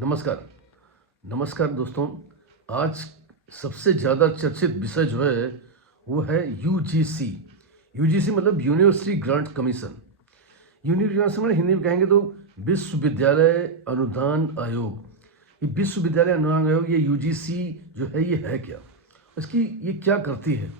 नमस्कार। नमस्कार दोस्तों। आज सबसे ज़्यादा चर्चित विषय जो है वो है यूजीसी। यूजीसी मतलब यूनिवर्सिटी ग्रांट कमीशन। यूनिवर्सिटी में हिंदी में कहेंगे तो विश्वविद्यालय अनुदान आयोग। ये विश्वविद्यालय अनुदान आयोग, ये यूजीसी जो है ये है क्या, इसकी ये क्या करती है।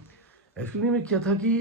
एक्चुअली में क्या था कि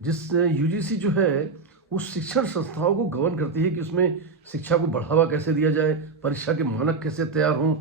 जिस यूजीसी जो है वो शिक्षण संस्थाओं को गवर्न करती है कि उसमें शिक्षा को बढ़ावा कैसे दिया जाए, परीक्षा के मानक कैसे तैयार हों,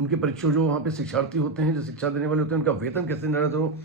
उनके परीक्षक जो वहाँ पे शिक्षार्थी होते हैं, जो शिक्षा देने वाले होते हैं, उनका वेतन कैसे निर्धारित हो,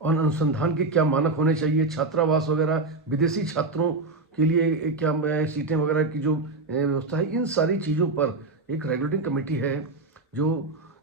और अनुसंधान के क्या मानक होने चाहिए, छात्रावास वगैरह, विदेशी छात्रों के लिए क्या सीटें वगैरह की जो व्यवस्था है, इन सारी चीज़ों पर एक रेगुलेटिंग कमेटी है जो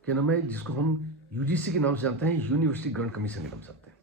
क्या नाम है, जिसको हम यूजीसी के नाम से जानते हैं, यूनिवर्सिटी ग्रांट कमीशन के नाम से जानते हैं।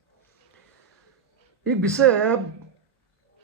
एक विषय है, अब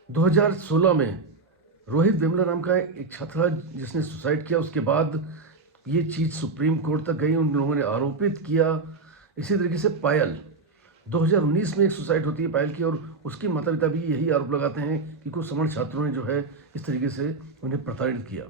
2016 में रोहित वेमुला नाम का एक छात्र था जिसने सुसाइड किया। उसके बाद ये चीज़ सुप्रीम कोर्ट तक गई, उन लोगों ने आरोपित किया। इसी तरीके से पायल 2019 में एक सुसाइड होती है पायल की, और उसके माता पिता भी यही आरोप लगाते हैं कि कुछ सवर्ण छात्रों ने जो है इस तरीके से उन्हें प्रताड़ित किया।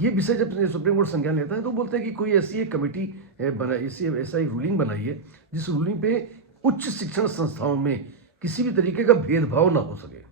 ये विषय जब सुप्रीम कोर्ट संज्ञान लेता है तो बोलते हैं कि कोई ऐसी एक कमेटी बनाई, ऐसा एक रूलिंग बनाइए जिस रूलिंग पे उच्च शिक्षण संस्थाओं में किसी भी तरीके का भेदभाव ना हो सके।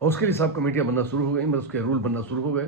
और उसके लिए सब कमेटियाँ बनना शुरू हो गई, मतलब उसके रूल बनना शुरू हो गए।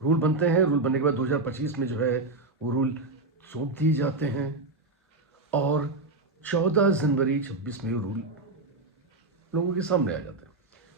रूल बनते हैं, रूल बनने के बाद 2025 में जो है वो रूल सौंप दिए जाते हैं, और 14 जनवरी 26 में वो रूल लोगों के सामने आ जाते हैं।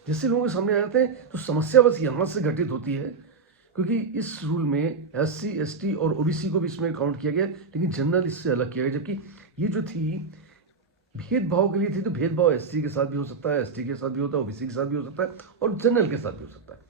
जैसे लोगों के सामने आ जाते हैं तो समस्या बस यहाँ से घटित होती है, क्योंकि इस रूल में SC ST और OBC को भी इसमें काउंट किया गया, लेकिन जनरल इससे अलग किया गया। जबकि ये जो थी भेदभाव के लिए थी, तो भेदभाव SC के साथ भी हो सकता है, ST के साथ भी होता है, OBC के साथ भी हो सकता है, और जनरल के साथ भी हो सकता है।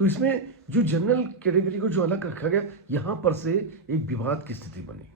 तो इसमें जो जनरल कैटेगरी को जो अलग रखा गया, यहाँ पर से एक विवाद की स्थिति बनी,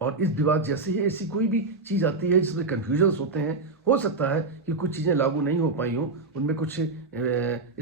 और इस विवाद जैसे ही ऐसी कोई भी चीज़ आती है जिसमें कन्फ्यूजन्स होते हैं, हो सकता है कि कुछ चीज़ें लागू नहीं हो पाई हों, उनमें कुछ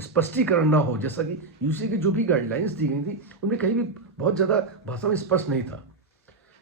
स्पष्टीकरण ना हो। जैसा कि यूसी की जो भी गाइडलाइंस दी गई थी उनमें कहीं भी बहुत ज़्यादा भाषा में स्पष्ट नहीं था,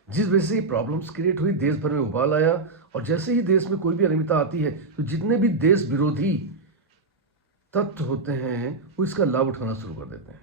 जिस वजह से प्रॉब्लम्स क्रिएट हुई, देश भर में उबाल आया। और जैसे ही देश में कोई भी अनियमितता आती है तो जितने भी देश विरोधी तत्व होते हैं वो इसका लाभ उठाना शुरू कर देते हैं।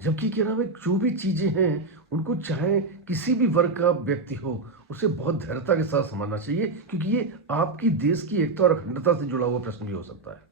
जबकि क्या नाम है, जो भी चीज़ें हैं उनको चाहे किसी भी वर्ग का व्यक्ति हो उसे बहुत धैर्यता के साथ समझना चाहिए, क्योंकि ये आपकी देश की एकता और अखंडता से जुड़ा हुआ प्रश्न भी हो सकता है।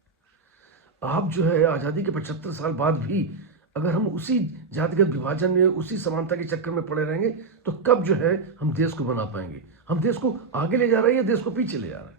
आप जो है आज़ादी के 75 साल बाद भी अगर हम उसी जातिगत विभाजन में, उसी समानता के चक्कर में पड़े रहेंगे तो कब जो है हम देश को बना पाएंगे। हम देश को आगे ले जा रहे हैं या देश को पीछे ले जा रहे हैं,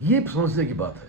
ये समझने की बात है।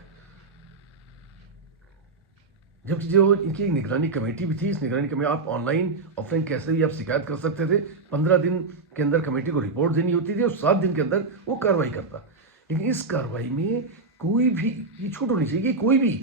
जबकि जो इनकी निगरानी कमेटी भी थी, इस निगरानी कमेटी आप ऑनलाइन ऑफलाइन कैसे भी आप शिकायत कर सकते थे। 15 दिन के अंदर कमेटी को रिपोर्ट देनी होती थी और 7 दिन के अंदर वो कार्रवाई करता। लेकिन इस कार्रवाई में कोई भी ये छूट होनी चाहिए कि कोई भी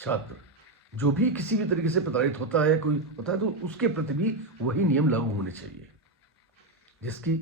छात्र जो भी किसी भी तरीके से प्रताड़ित होता है, कोई होता है, तो उसके प्रति भी वही नियम लागू होने चाहिए, जिसकी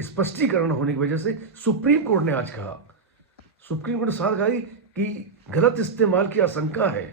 स्पष्टीकरण होने की वजह से सुप्रीम कोर्ट ने आज कहा, सुप्रीम कोर्ट ने साथ कहा कि गलत इस्तेमाल की आशंका है।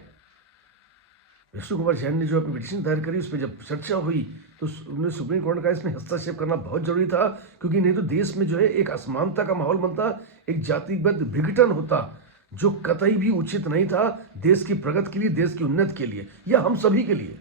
विष्णु कुमार जैन ने जो अपनी पिटीशन दायर करी, उस पर जब चर्चा हुई तो उन्होंने सुप्रीम कोर्ट ने कहा इसमें हस्तक्षेप करना बहुत जरूरी था, क्योंकि नहीं तो देश में जो है एक असमानता का माहौल बनता, एक जातिगत विघटन होता, जो कतई भी उचित नहीं था देश की प्रगति के लिए, देश की उन्नति के लिए, या हम सभी के लिए।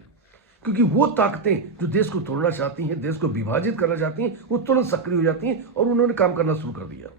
क्योंकि वो ताकतें जो देश को तोड़ना चाहती हैं, देश को विभाजित करना चाहती हैं, वो तुरंत सक्रिय हो जाती हैं, और उन्होंने काम करना शुरू कर दिया।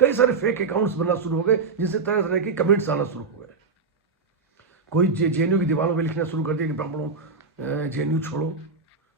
कई सारे फेक अकाउंट्स बनना शुरू हो गए, जिनसे तरह तरह के कमेंट्स आना शुरू हो गए। कोई JNU की दीवारों पे लिखना शुरू कर दिया कि ब्राह्मणों JNU छोड़ो,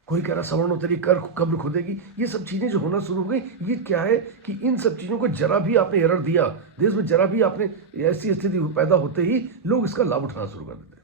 कोई कह रहा सवर्णों तेरी कर कब्र खोदेगी। ये सब चीज़ें जो होना शुरू हो गई, ये क्या है कि इन सब चीज़ों को जरा भी आपने एरर दिया, देश में जरा भी आपने ऐसी स्थिति पैदा होते ही लोग इसका लाभ उठाना शुरू कर देते हैं।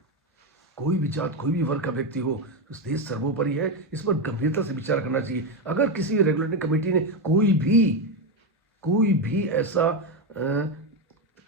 कोई भी जात, कोई भी वर्ग का व्यक्ति हो, इस देश सर्वोपरि है, इस पर गंभीरता से विचार करना चाहिए। अगर किसी रेगुलेटरी कमेटी ने कोई भी ऐसा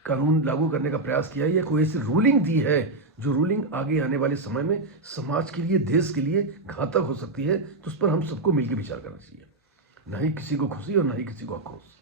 कानून लागू करने का प्रयास किया है या कोई ऐसी रूलिंग दी है जो रूलिंग आगे आने वाले समय में समाज के लिए, देश के लिए घातक हो सकती है, तो उस पर हम सबको मिलकर विचार करना चाहिए। ना ही किसी को खुशी और ना ही किसी को आक्रोश।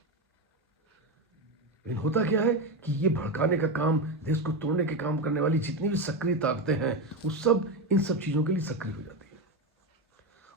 लेकिन होता क्या है कि ये भड़काने का काम, देश को तोड़ने के काम करने वाली जितनी भी सक्रिय ताकतें हैं वो सब इन सब चीज़ों के लिए सक्रिय हो जाती है।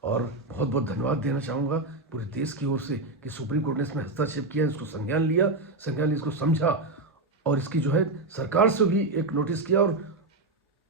और बहुत बहुत धन्यवाद देना चाहूँगा पूरे देश की ओर से कि सुप्रीम कोर्ट ने इसमें हस्तक्षेप किया, इसको संज्ञान लिया, इसको समझा, और इसकी जो है सरकार से भी एक नोटिस किया, और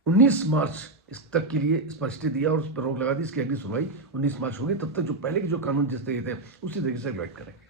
19 मार्च इस तक के लिए स्पष्टी दिया और उस पर रोक लगा दी। इसकी अगली सुनवाई 19 मार्च होगी। तब तक जो पहले के जो कानून जिस तरीके थे उसी तरीके से एक्ट करेंगे,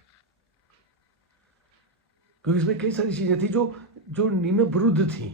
क्योंकि इसमें कई सारी चीजें थी जो नियम विरुद्ध थी।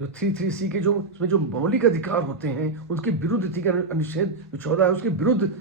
जो 33C के जो उसमें जो मौलिक अधिकार होते हैं उसके विरुद्ध थी। अनुच्छेद जो 14 है उसके विरुद्ध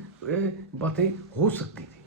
बातें हो सकती थी।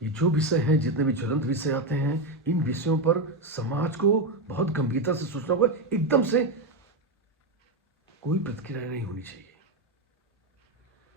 ये जो विषय हैं, जितने भी ज्वलंत विषय आते हैं, इन विषयों पर समाज को बहुत गंभीरता से सोचना होगा। एकदम से कोई प्रतिक्रिया नहीं होनी चाहिए,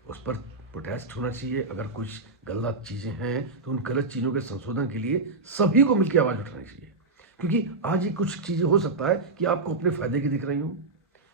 उस पर प्रोटेस्ट होना चाहिए। अगर कुछ गलत चीजें हैं तो उन गलत चीजों के संशोधन के लिए सभी को मिलकर आवाज उठानी चाहिए, क्योंकि आज ही कुछ चीजें हो सकता है कि आपको अपने फायदे की दिख रही हो,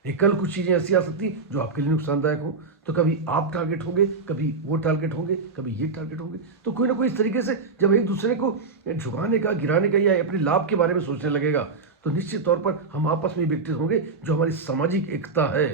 कल कुछ चीजें ऐसी आ सकती जो आपके लिए नुकसानदायक हो। तो कभी आप टारगेट होंगे, कभी वो टारगेट होंगे, कभी ये टारगेट होंगे। तो कोई ना कोई इस तरीके से जब एक दूसरे को झुकाने का, गिराने का या अपने लाभ के बारे में सोचने लगेगा तो निश्चित तौर पर हम आपस में विकसित होंगे। जो हमारी सामाजिक एकता है,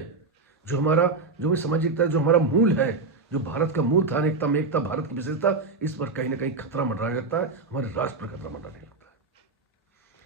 जो सामाजिक एकता है, जो हमारा मूल है, जो भारत का मूल था, अनेकता में एकता, भारत की विशेषता, इस पर कहीं ना कहीं खतरा मंडराने लगता है, हमारे राष्ट्र पर खतरा मंडराने लगता है।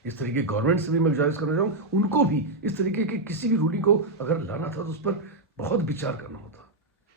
इस तरीके गवर्नमेंट से भी मैं गुजारिश करना चाहूँ, उनको भी इस तरीके की किसी भी रूलिंग को अगर लाना था तो उस पर बहुत विचार करना होता,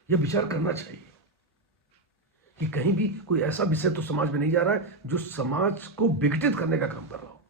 या विचार करना चाहिए कि कहीं भी कोई ऐसा विषय तो समाज में नहीं जा रहा है जो समाज को विघटित करने का काम कर रहा हो।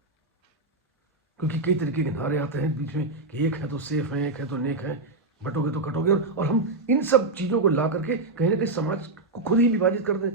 क्योंकि कई तरीके के नारे आते हैं बीच में कि एक है तो सेफ है, एक है तो नेक है, बटोगे तो कटोगे, और हम इन सब चीजों को ला करके कहीं ना कहीं समाज को खुद ही विभाजित कर दें।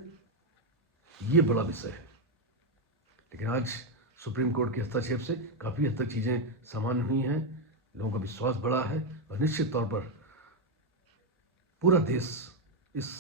ये बड़ा विषय है। लेकिन आज सुप्रीम कोर्ट के हस्तक्षेप से काफ़ी हद तक चीज़ें सामान्य हुई हैं, लोगों का विश्वास बढ़ा है, और निश्चित तौर पर पूरा देश इस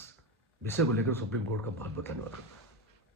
विषय को लेकर सुप्रीम कोर्ट का बहुत बहुत धन्यवाद करता है।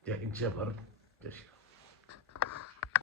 जय हिंद, जय भारत, जय श्री राम।